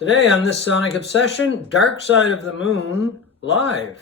Today on this Sonic Obsession, Dark Side of the Moon live.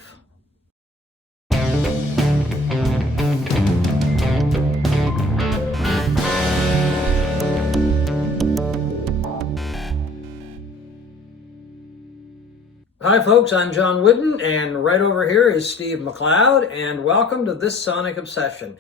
Hi folks, I'm John Whidden, and right over here is Steve McLeod, and welcome to this Sonic Obsession.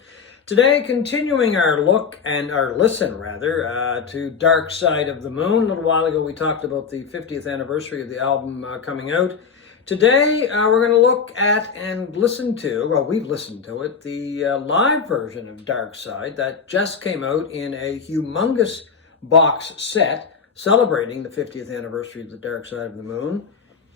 Today, continuing our look and our listen, rather, to Dark Side of the Moon. A little while ago, we talked about the 50th anniversary of the album coming out. Today, we're going to look at and listen to, well, we've listened to it, the live version of Dark Side that just came out in a humongous box set celebrating the 50th anniversary of the Dark Side of the Moon.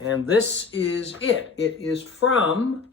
And this is it. It is from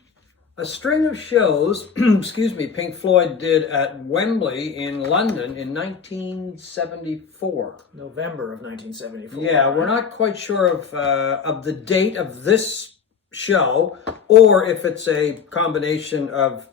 a string of shows, Pink Floyd did at Wembley in London in 1974. November of 1974. Yeah, right? We're not quite sure of the date of this show, or if it's a combination of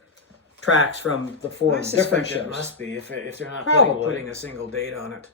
tracks from the four different shows. It must be, if they're not putting a single date on it.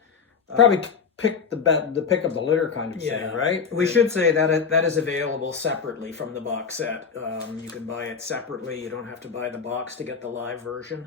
Probably pick the pick of the litter kind of thing, right? We should say that that is available separately from the box set. You can buy it separately. You don't have to buy the box to get the live version.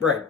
Right.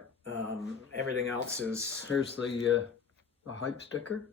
Everything else is... Here's the hype sticker,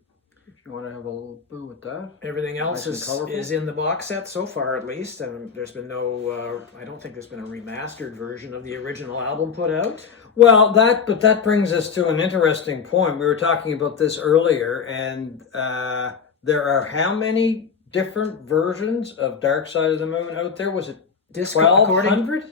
if you want to have a little boo with that. Everything else is in the box set so far, at least. There's been no... I don't think there's been a remastered version of the original album put out. Well, that brings us to an interesting point. We were talking about this earlier, and there are how many different versions of Dark Side of the Moon out there? Was it 1,200?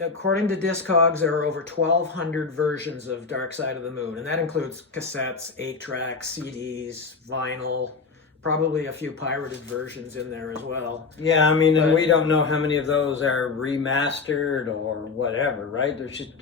According to Discogs, there are over 1,200 versions of Dark Side of the Moon, and that includes cassettes, 8-tracks, CDs, vinyl, probably a few pirated versions in there as well. Yeah, I mean, and we don't know how many of those are remastered or whatever, right? There's just...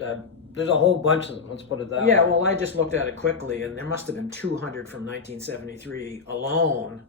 there's a whole bunch of them, let's put it that way. Yeah, well, I just looked at it quickly, and there must have been 200 from 1973 alone,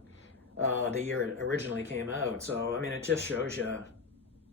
the year it originally came out. So, I mean, it just shows you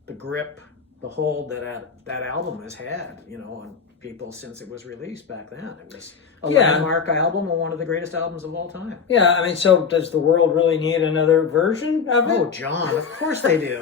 the grip, the hold that album has had, on people since it was released back then. It was a landmark album and one of the greatest albums of all time. Yeah, I mean, so does the world really need another version of it? Oh, John, of course they do.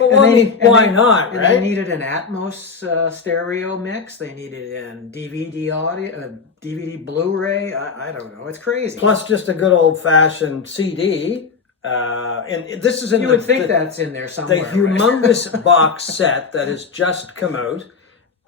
Well, why not, right? They needed an Atmos stereo mix. They needed an DVD audio, DVD Blu-ray. I don't know. It's crazy. Plus just a good old-fashioned CD. And this is in you would think that's in there somewhere. The humongous box set that has just come out.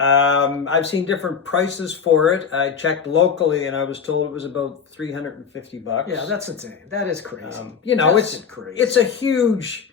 I've seen different prices for it. I checked locally, and I was told it was about $350. Yeah, that's insane. That is crazy. It's crazy. It's a huge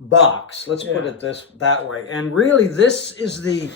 box. Let's put it that way. And really, this is the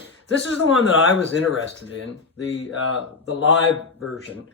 one that I was interested in, the live version.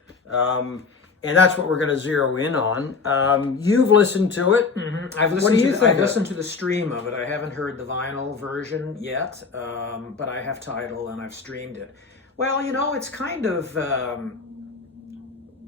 And that's what we're going to zero in on. You've listened to it. Mm-hmm. I've listened to the stream of it. I haven't heard the vinyl version yet, but I have Tidal and I've streamed it. Well, it's kind of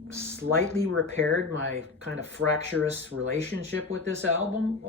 slightly repaired my kind of fractious relationship with this album.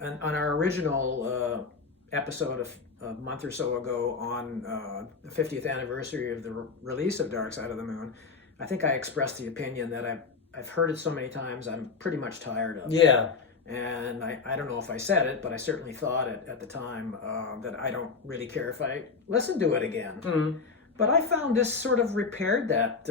On our original episode a month or so ago on the 50th anniversary of the release of Dark Side of the Moon, I think I expressed the opinion that I've heard it so many times I'm pretty much tired of it. Yeah. And I don't know if I said it, but I certainly thought it at the time that I don't really care if I listen to it again. Mm-hmm. But I found this sort of repaired that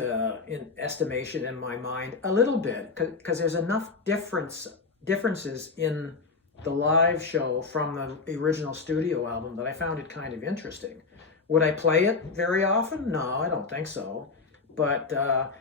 in estimation in my mind a little bit, because there's enough differences in the live show from the original studio album that I found it kind of interesting. Would I play it very often? No, I don't think so. But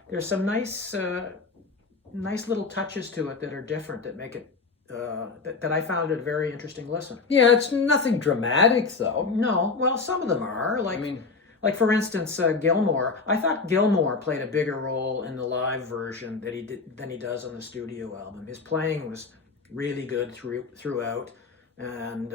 there's some nice little touches to it that are different that make it, that I found it a very interesting listen. Yeah, it's nothing dramatic though. No, well, some of them are. Like for instance, Gilmour. I thought Gilmour played a bigger role in the live version than he does on the studio album. His playing was really good throughout, and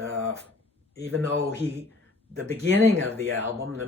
even though the beginning of the album, the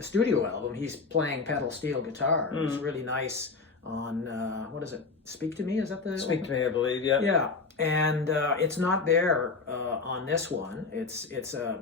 studio album, he's playing pedal steel guitar. Mm. It's really nice on what is it? Speak to Me? Is that the Speak to Me? I believe. Yeah. Yeah, and it's not there on this one. It's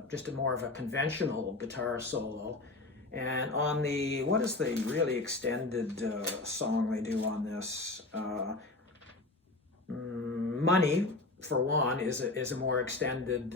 just more of a conventional guitar solo. And on the, what is the really extended song they do on this? Money, for one, is a more extended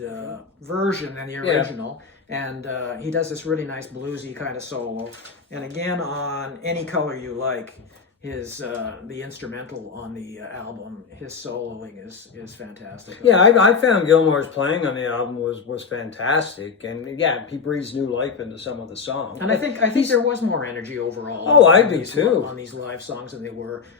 version than the original. And he does this really nice bluesy kind of solo. And again, on Any Color You Like, his the instrumental on the album, his soloing is fantastic. Yeah, I found Gilmour's playing on the album was fantastic, and yeah, he breathes new life into some of the songs. And I think there was more energy overall. Oh, I do too. On these live songs than they were.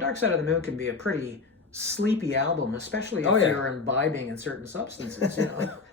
Dark Side of the Moon can be a pretty sleepy album, especially if you're imbibing in certain substances.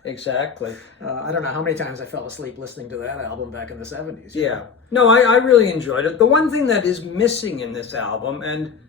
Exactly. I don't know how many times I fell asleep listening to that album back in the 70s. Yeah. No, I really enjoyed it. The one thing that is missing in this album, and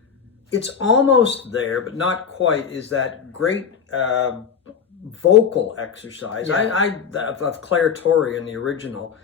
it's almost there, but not quite, is that great vocal exercise. Of Claire Torrey in the original.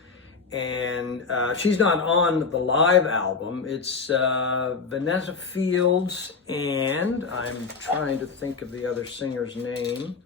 And she's not on the live album. It's Vanessa Fields, and I'm trying to think of the other singer's name.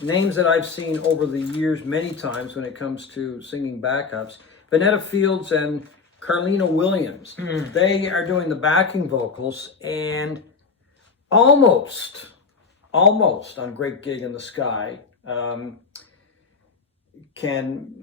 Names that I've seen over the years many times when it comes to singing backups. Vanessa Fields and Carlina Williams. They are doing the backing vocals, and almost on Great Gig in the Sky can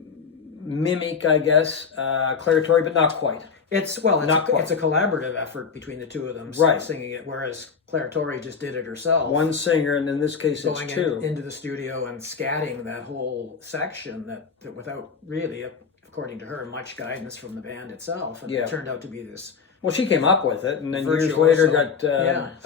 mimic, I guess, Claire Torrey, but not quite. It's a collaborative effort between the two of them singing it, whereas Claire Torrey just did it herself. One singer, and in this case it's two. Into the studio and scatting that whole section that without really, according to her, much guidance from the band itself. And it turned out to be this... Well, she came up with it, and then years later got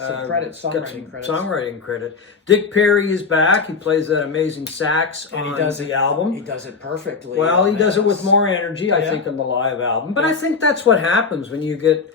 songwriting credit. Dick Perry is back. He plays that amazing sax on the album. He does it perfectly. Well, he does it with more energy, I think, on the live album. But I think that's what happens when you get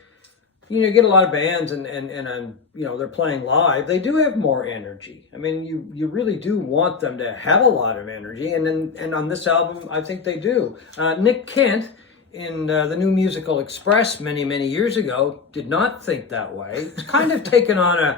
a lot of bands and they're playing live. They do have more energy. I mean, you really do want them to have a lot of energy, and on this album, I think they do. Nick Kent, in the New Musical Express many years ago, did not think that way. It's kind of taken on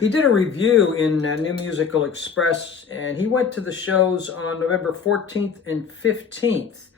he did a review in New Musical Express, and he went to the shows on November 14th and 15th.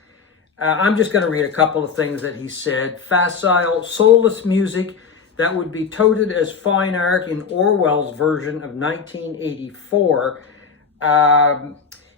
I'm just going to read a couple of things that he said. Facile, soulless music that would be touted as fine art in Orwell's version of 1984.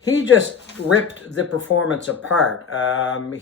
He just ripped the performance apart.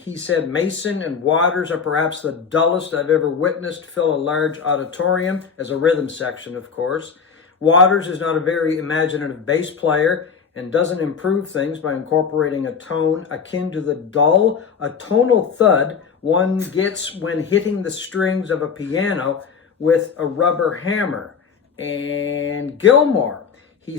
He said Mason and Waters are perhaps the dullest I've ever witnessed fill a large auditorium, as a rhythm section, of course. Waters is not a very imaginative bass player and doesn't improve things by incorporating a tone akin to the dull, atonal thud one gets when hitting the strings of a piano with a rubber hammer. And Gilmour, he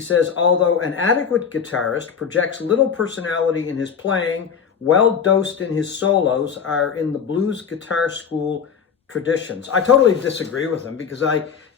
says, although an adequate guitarist, projects little personality in his playing, well dosed in his solos, are in the blues guitar school traditions. I totally disagree with him, because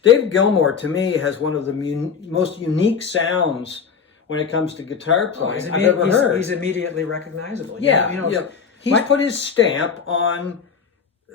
Dave Gilmour, to me, has one of the most unique sounds when it comes to guitar playing I've ever heard. He's immediately recognizable. He's put his stamp on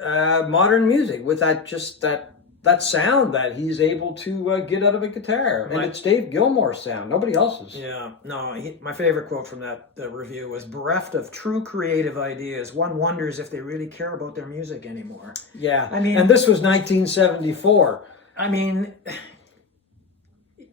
modern music with that sound that he's able to get out of a guitar. And it's Dave Gilmour's sound, nobody else's. Yeah, no, my favorite quote from that review was, bereft of true creative ideas, one wonders if they really care about their music anymore. Yeah, and this was 1974. I mean,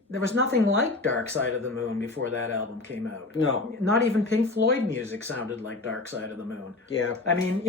there was nothing like Dark Side of the Moon before that album came out. No. Not even Pink Floyd music sounded like Dark Side of the Moon. Yeah. I mean,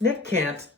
Nick Kent,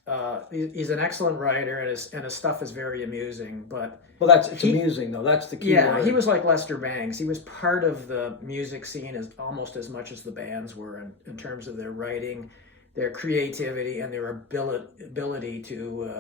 he's an excellent writer, and his stuff is very amusing. But it's amusing though. That's the key word. He was like Lester Bangs. He was part of the music scene almost as much as the bands were in terms of their writing, their creativity, and their ability to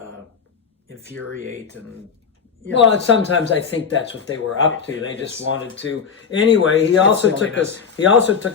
infuriate and. Yeah. Well, sometimes I think that's what they were up to. They just wanted to. Anyway, he also took a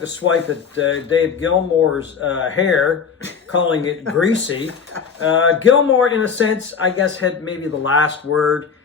swipe at Dave Gilmour's hair, calling it greasy. Gilmour, in a sense, I guess, had maybe the last word.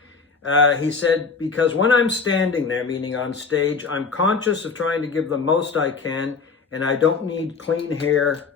He said, because when I'm standing there, meaning on stage, I'm conscious of trying to give the most I can, and I don't need clean hair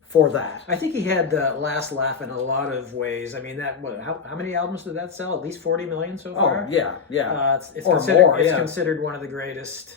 for that. I think he had the last laugh in a lot of ways. I mean, how many albums did that sell? At least 40 million so far? Oh, yeah. It's considered one of the greatest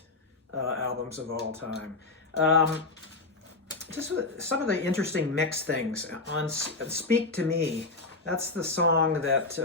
albums of all time. just some of the interesting mix things on "Speak to Me." That's the song that.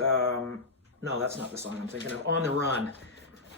No, that's not the song I'm thinking of. "On the Run."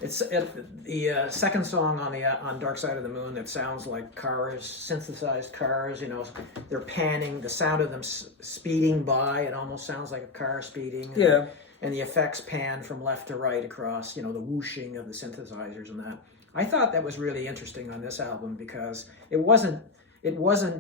It's the second song on Dark Side of the Moon that sounds like cars, synthesized cars. You know, they're panning. The sound of them speeding by, it almost sounds like a car speeding. Yeah. And the effects pan from left to right across. You know, the whooshing of the synthesizers and that. I thought that was really interesting on this album because it wasn't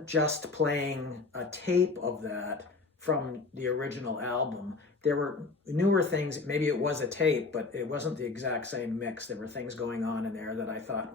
just playing a tape of that from the original album. There were newer things. Maybe it was a tape, but it wasn't the exact same mix. There were things going on in there that I thought,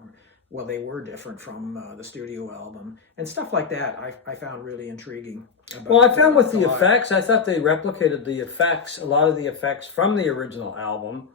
well, they were different from the studio album. And stuff like that I found really intriguing. Well, I found with the effects, I thought they replicated the effects, a lot of the effects from the original album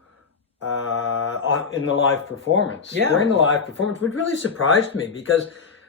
in the live performance. Yeah. During the live performance, which really surprised me because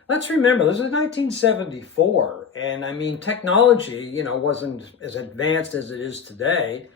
let's remember, this is 1974, and I mean, technology, you know, wasn't as advanced as it is today.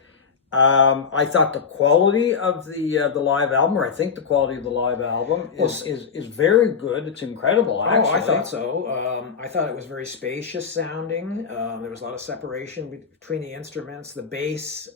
I thought the quality of the live album, or I think the quality of the live album is very good. It's incredible, actually. Oh, I thought so. I thought it was very spacious sounding. There was a lot of separation between the instruments. The bass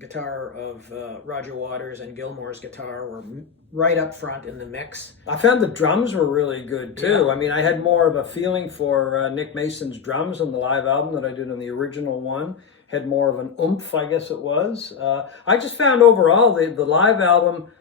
guitar of Roger Waters and Gilmour's guitar were right up front in the mix. I found the drums were really good too. Yeah. I mean, I had more of a feeling for Nick Mason's drums on the live album than I did on the original one. Had more of an oomph, I guess it was. I just found overall the live album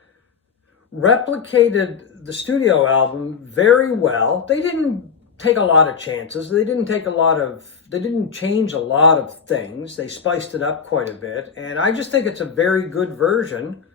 replicated the studio album very well. They didn't take a lot of chances. They didn't change a lot of things. They spiced it up quite a bit. And I just think it's a very good version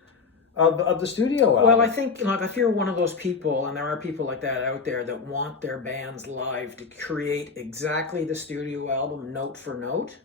of the studio album. Well, I think if you're one of those people, and there are people like that out there that want their bands live to create exactly the studio album note for note,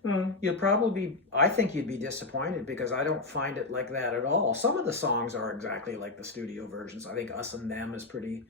I think you'd be disappointed because I don't find it like that at all. Some of the songs are exactly like the studio versions. I think Us and Them is pretty,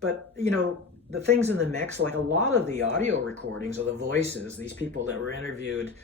but you know, the things in the mix, like a lot of the audio recordings of the voices, these people that were interviewed.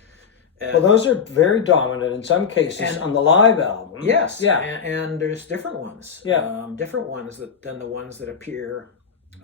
Well, those are very dominant in some cases on the live album. Yes, yeah, and there's different ones. Yeah, different ones than the ones that appear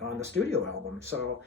on the studio album. So,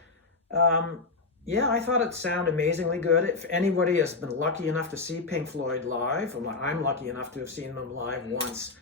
yeah, I thought it sounded amazingly good. If anybody has been lucky enough to see Pink Floyd live, I'm lucky enough to have seen them live once.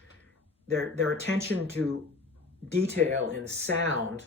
Their attention to detail in sound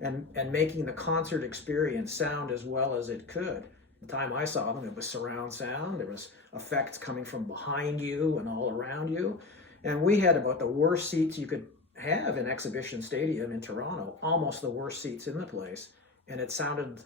and making the concert experience sound as well as it could. The time I saw them, it was surround sound. There was effects coming from behind you and all around you. And we had about the worst seats you could have in Exhibition Stadium in Toronto, almost the worst seats in the place. And it sounded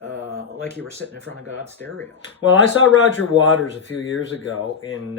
like you were sitting in front of God's stereo. Well, I saw Roger Waters a few years ago in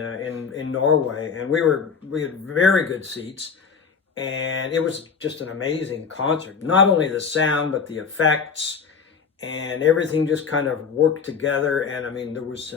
Norway, and we had very good seats. And it was just an amazing concert. Not only the sound, but the effects. And everything just kind of worked together. And I mean, there was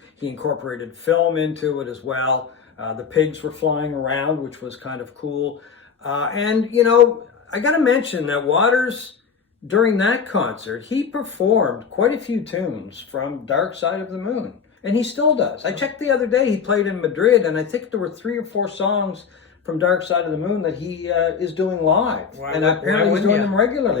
he incorporated film into it as well. The pigs were flying around, which was kind of cool. And, you know, I got to mention that Waters, during that concert, he performed quite a few tunes from Dark Side of the Moon. And he still does. I checked the other day, he played in Madrid, and I think there were 3 or 4 songs from Dark Side of the Moon that he is doing live. Apparently he's doing them regularly.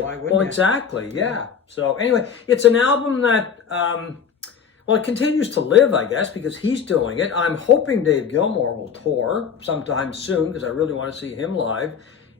Well, exactly, yeah. So anyway, it's an album that, it continues to live, I guess, because he's doing it. I'm hoping Dave Gilmour will tour sometime soon because I really want to see him live.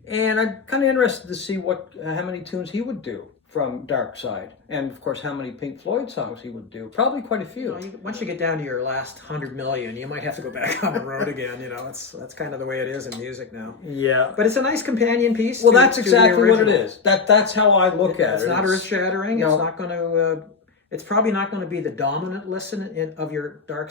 And I'm kind of interested to see how many tunes he would do from Dark Side, and of course how many Pink Floyd songs he would do. Probably quite a few. Once you get down to your last 100 million, you might have to go back on the road again. You know, that's kind of the way it is in music now. Yeah, but it's a nice companion piece. Well, that's exactly what it is. That's how I look at it. It's not earth-shattering. No. It's not going to. It's probably not going to be the dominant listen of your Dark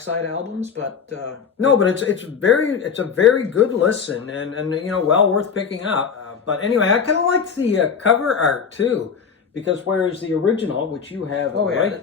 Side albums, but no, but it's a very good listen, and you know, well worth picking up. But anyway, I kind of liked the cover art too. Because whereas the original, which you have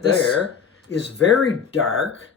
there, is very dark,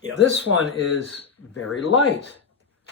this one is very light.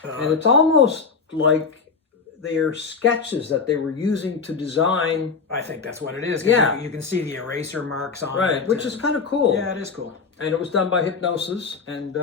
And it's almost like they are sketches that they were using to design. I think that's what it is. Yeah. You can see the eraser marks on it. Right, which is kind of cool. Yeah, it is cool. And it was done by Hypnosis. And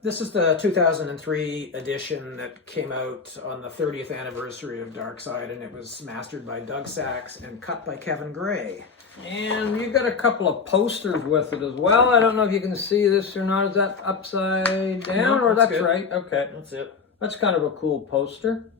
this is the 2003 edition that came out on the 30th anniversary of Dark Side, and it was mastered by Doug Sachs and cut by Kevin Gray. And you got a couple of posters with it as well. I don't know if you can see this or not. Is that upside down? No, or that's that's good. right? Okay. That's it. That's kind of a cool poster.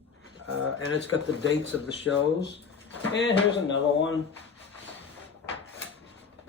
And it's got the dates of the shows. And here's another one.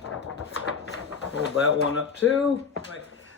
Hold that one up too.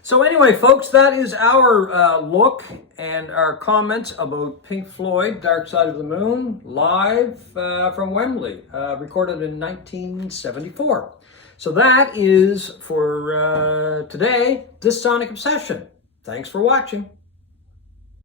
So anyway, folks, that is our look and our comments about Pink Floyd, Dark Side of the Moon, live from Wembley, recorded in 1974. So that is for today, this Sonic Obsession. Thanks for watching.